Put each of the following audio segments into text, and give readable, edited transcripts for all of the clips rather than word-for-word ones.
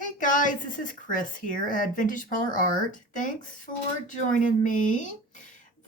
Hey guys, this is Chris here at Vintage Parlor Art. Thanks for joining me.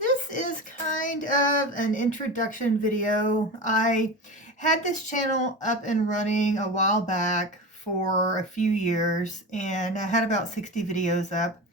This is kind of an introduction video. I had this channel up and running a while back for a few years, and I had about 60 videos up.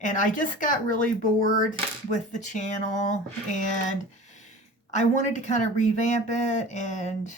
And I just got really bored with the channel, and I wanted to kind of revamp it and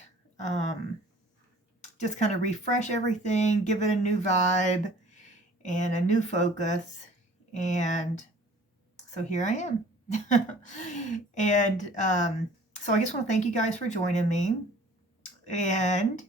just kind of refresh everything, give it a new vibe and a new focus. And so here I am. And so I just want to thank you guys for joining me. And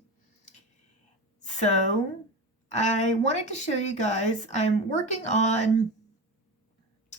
so I wanted to show you guys, I'm working on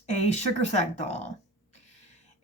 a sugar sack doll.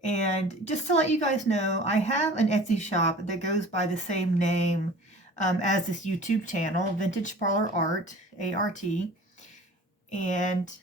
And just to let you guys know, I have an Etsy shop that goes by the same name as this YouTube channel, Vintage Parlor Art, A-R-T. And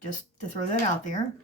just to throw that out there.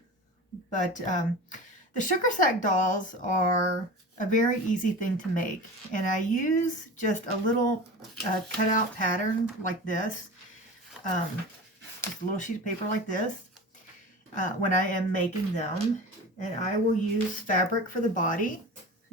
But the sugar sack dolls are a very easy thing to make. And I use just a little cutout pattern like this, just a little sheet of paper like this, when I am making them. And I will use fabric for the body,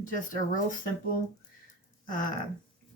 just a real simple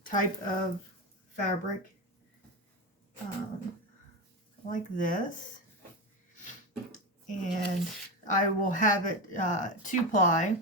type of fabric like this. And I will have it 2-ply,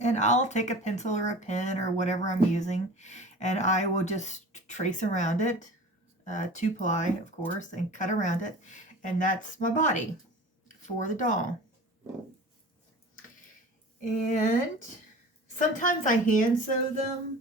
and I'll take a pencil or a pen or whatever I'm using, and I will just trace around it, 2-ply of course, and cut around it, and that's my body for the doll. And sometimes I hand sew them,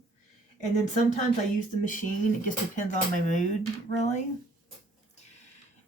and then sometimes I use the machine. It just depends on my mood, really.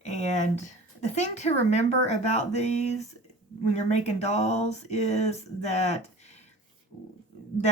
And the thing to remember about these when you're making dolls is that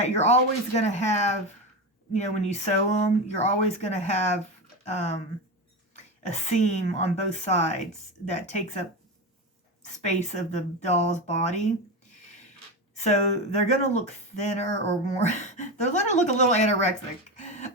you're always going to have, when you sew them, you're always going to have a seam on both sides that takes up space of the doll's body. So they're going to look thinner or more, they're going to look a little anorexic.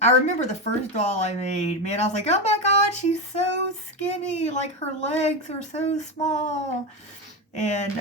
I remember the first doll I made, man, I was like, oh my God, she's so skinny. Like her legs are so small. And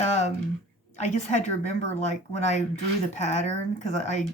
I just had to remember, like, when I drew the pattern, because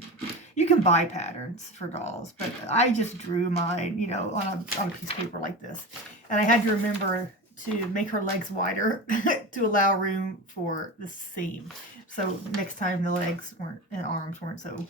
you can buy patterns for dolls, but I just drew mine, on a piece of paper like this. And I had to remember to make her legs wider to allow room for the seam. So next time the legs weren't and arms weren't so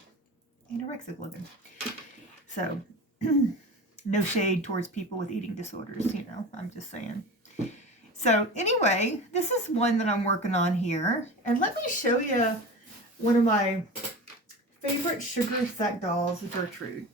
anorexic looking. So no shade towards people with eating disorders, I'm just saying. So anyway, this is one that I'm working on here. And let me show you one of my favorite sugar sack dolls, Gertrude.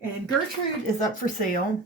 And Gertrude is up for sale.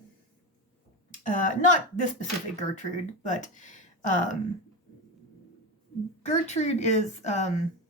Not this specific Gertrude, but Gertrude is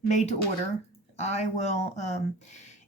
made to order. I will,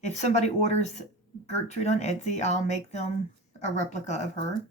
if somebody orders Gertrude on Etsy, I'll make them a replica of her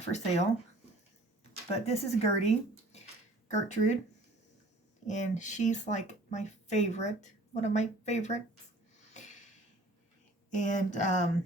for sale. But this is Gertrude, and she's like my favorite, one of my favorites. And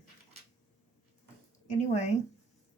anyway,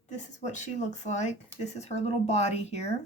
this is what she looks like. This is her little body here.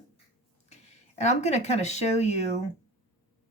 And I'm going to kind of show you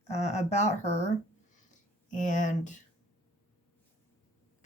about her and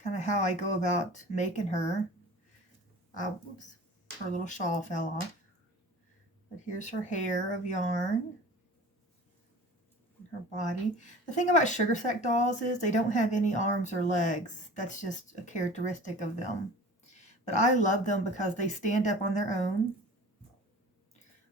kind of how I go about making her. Whoops, her little shawl fell off. But here's her hair of yarn. And her body. The thing about sugar sack dolls is they don't have any arms or legs. That's just a characteristic of them. But I love them because they stand up on their own.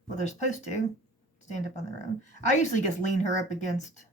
Well, they're supposed to stand up on their own. I usually just lean her up against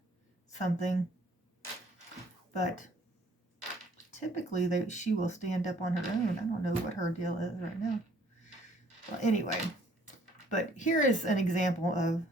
something. But typically she will stand up on her own. I don't know what her deal is right now. Well, anyway. But here is an example of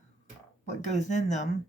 what goes in them.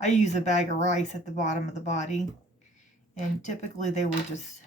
I use a bag of rice at the bottom of the body. And typically they will just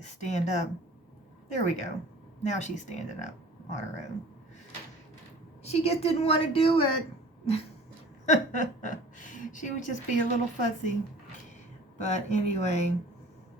stand up. There we go. Now she's standing up on her own. She just didn't want to do it. She was just being a little fussy. But anyway,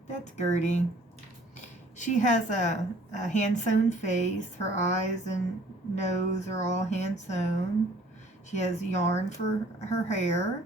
that's Gertie. she has a hand-sewn face. Her eyes and nose are all hand-sewn. She has yarn for her hair.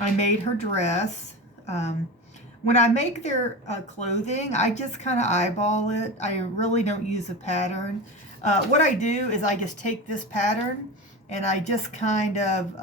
I made her dress. When I make their clothing, I just kind of eyeball it. I really don't use a pattern. What I do is I just take this pattern and I just kind of,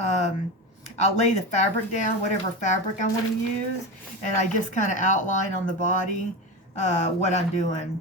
I'll lay the fabric down, whatever fabric I want to use, and I just kind of outline on the body what I'm doing.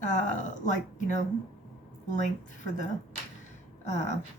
Like, you know, length for the,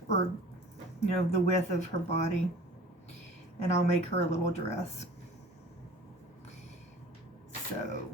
or, you know, the width of her body. And I'll make her a little dress. So,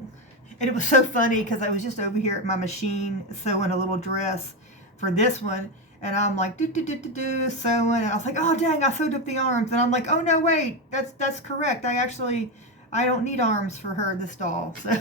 and it was so funny because I was just over here at my machine sewing a little dress for this one, and I'm like sewing, and I was like, oh dang, I sewed up the arms, and I'm like, oh no, wait, that's correct. I don't need arms for her, this doll. So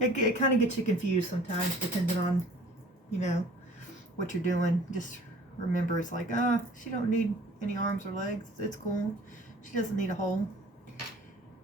it kind of gets you confused sometimes, depending on, you know, what you're doing. Just remember, it's like, she don't need any arms or legs. It's cool. She doesn't need a hole.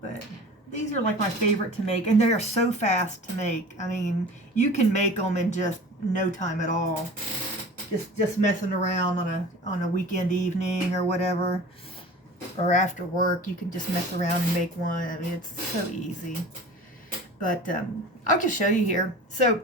But these are like my favorite to make, and they are so fast to make. I mean, you can make them in just no time at all. Just messing around on a weekend evening or whatever, or after work, you can just mess around and make one. I mean, it's so easy. But I'll just show you here. So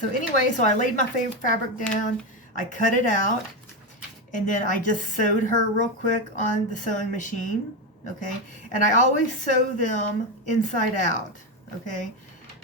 anyway, so I laid my fabric down, I cut it out, and then I just sewed her real quick on the sewing machine, okay? And I always sew them inside out, okay?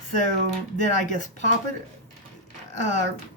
So then I just pop it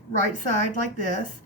right side like this.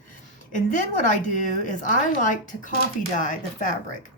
And then what I do is I like to coffee dye the fabric.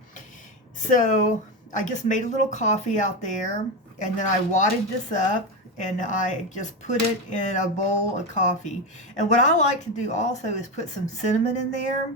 So I just made a little coffee out there, and then I wadded this up, and I just put it in a bowl of coffee. And what I like to do also is put some cinnamon in there,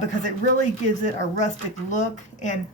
because it really gives it a rustic look, and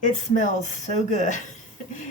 it smells so good.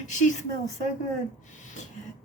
She smells so good.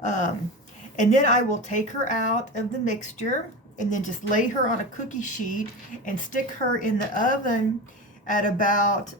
And then I will take her out of the mixture and then just lay her on a cookie sheet and stick her in the oven at about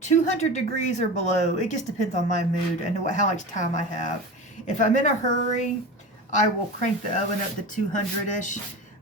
200 degrees or below. It just depends on my mood and how much time I have. If I'm in a hurry, I will crank the oven up to 200-ish,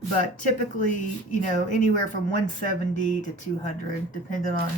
but typically, you know, anywhere from 170 to 200, depending on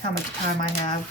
how much time I have.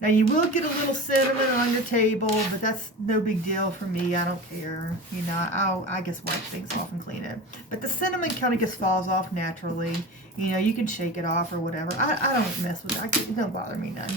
Now, you will get a little cinnamon on your table, but that's no big deal for me. I don't care. You know, I just wipe things off and clean it. But the cinnamon kind of just falls off naturally. You know, you can shake it off or whatever. I don't mess with it. It don't bother me none.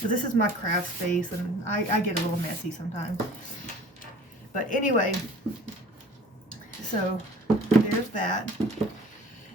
So this is my craft space, and I get a little messy sometimes. But anyway, so there's that.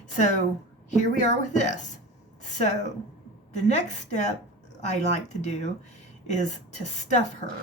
So here we are with this. So the next step I like to do is to stuff her.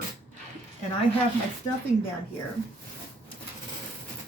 And I have my stuffing down here.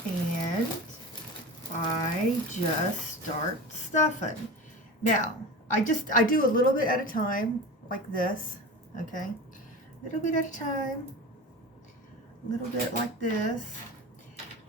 And I just start stuffing. Now, I do a little bit at a time, like this, okay? A little bit at a time, a little bit like this.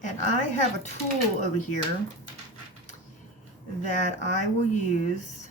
And I have a tool over here that I will use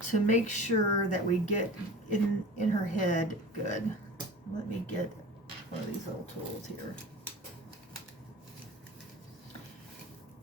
to make sure that we get in her head good. Let me get one of these little tools here.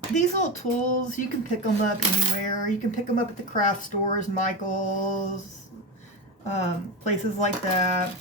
These little tools, you can pick them up anywhere. You can pick them up at the craft stores, Michael's, places like that.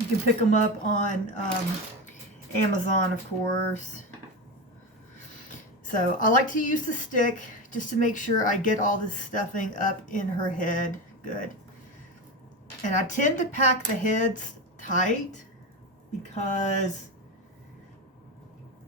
You can pick them up on Amazon, of course. So I like to use the stick just to make sure I get all this stuffing up in her head good. And I tend to pack the heads tight because,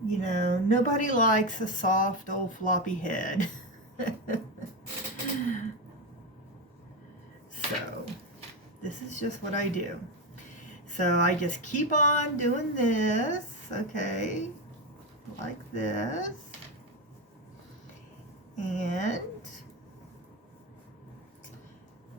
you know, nobody likes a soft old floppy head. So this is just what I do. So I just keep on doing this, okay, like this. And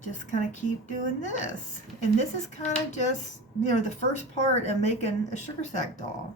just kind of keep doing this. And this is kind of just, you know, the first part of making a sugar sack doll.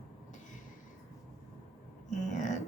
And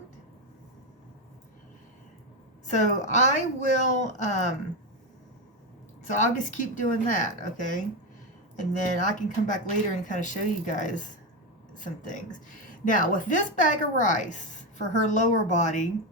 so I will, so I'll just keep doing that, okay? And then I can come back later and kind of show you guys some things. Now, with this bag of rice for her lower body,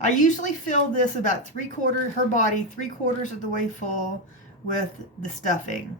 I usually fill this about her body 3/4 of the way full with the stuffing.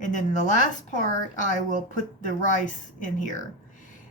And then the last part, I will put the rice in here.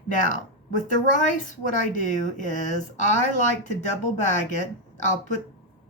Now, with the rice, what I do is I like to double bag it. I'll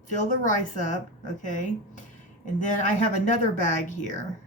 fill the rice up, okay? And then I have another bag here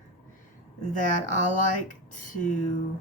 that I like to,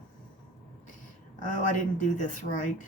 oh, I didn't do this right.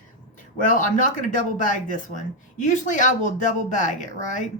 Well, I'm not going to double bag this one. Usually I will double bag it, right?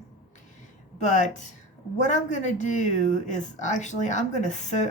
But what I'm going to do is actually I'm going to sew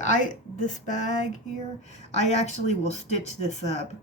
this bag here. I actually will stitch this up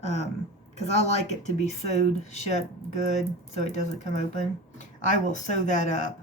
because I like it to be sewed shut good so it doesn't come open. I will sew that up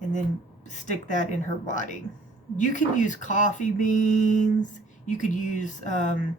and then stick that in her body. You can use coffee beans. You could use, I've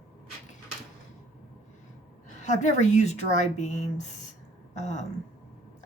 never used dry beans.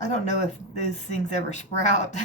I don't know if those things ever sprout.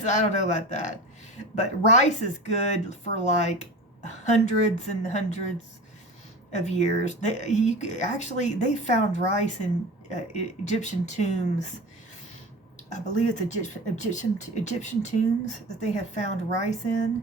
So I don't know about that. But rice is good for like hundreds and hundreds of years. They found rice in Egyptian tombs. I believe it's Egyptian tombs that they have found rice in,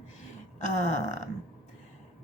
and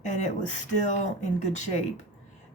it was still in good shape.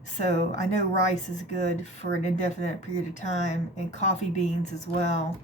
So I know rice is good for an indefinite period of time, and coffee beans as well.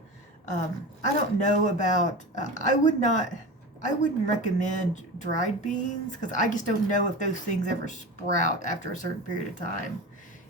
I don't know about. I wouldn't recommend dried beans because I just don't know if those things ever sprout after a certain period of time.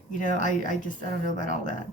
You know, I don't know about all that.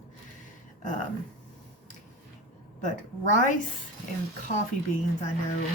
But rice and coffee beans I know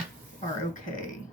are okay.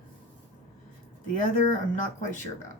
The other I'm not quite sure about.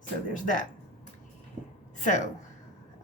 So there's that. So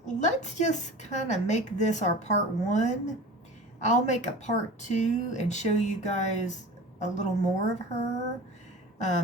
let's just kind of make this our part 1. I'll make a part 2 and show you guys a little more of her.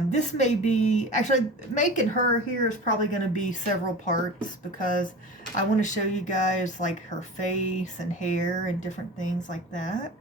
This may be, actually making her here is probably going to be several parts because I want to show you guys like her face and hair and different things like that.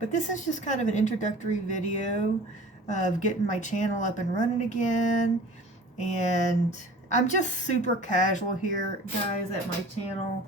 But this is just kind of an introductory video of getting my channel up and running again. And I'm just super casual here, guys, at my channel.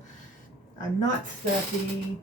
I'm not stuffy.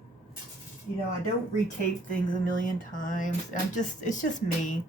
You know, I don't retape things a million times. It's just me,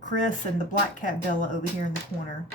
Chris, and the black cat Bella over here in the corner.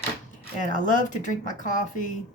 And I love to drink my coffee,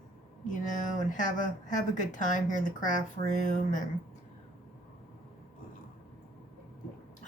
you know, and have a good time here in the craft room. And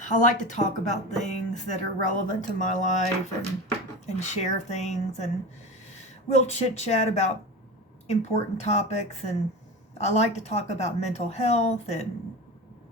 I like to talk about things that are relevant to my life and share things, and we'll chit chat about important topics. And I like to talk about mental health and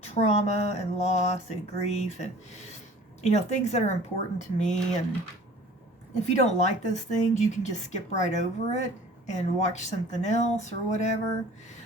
trauma and loss and grief and, you know, things that are important to me. And if you don't like those things, you can just skip right over it and watch something else or whatever.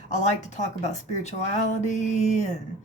I like to talk about spirituality and,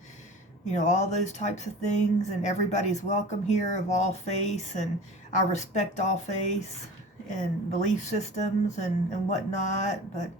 you know, all those types of things. And everybody's welcome here of all faiths, and I respect all faiths and belief systems and whatnot. But,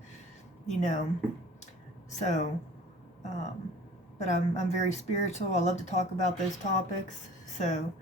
you know, so but I'm very spiritual. I love to talk about those topics. So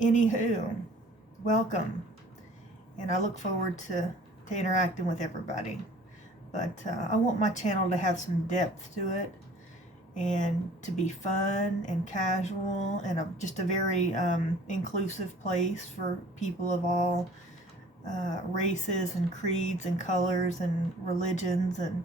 anywho, welcome. And I look forward to interacting with everybody. But I want my channel to have some depth to it and to be fun and casual and just a very inclusive place for people of all races and creeds and colors and religions and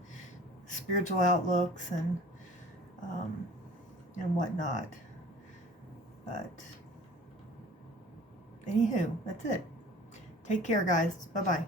spiritual outlooks and whatnot. But anywho, that's it. Take care, guys. Bye-bye.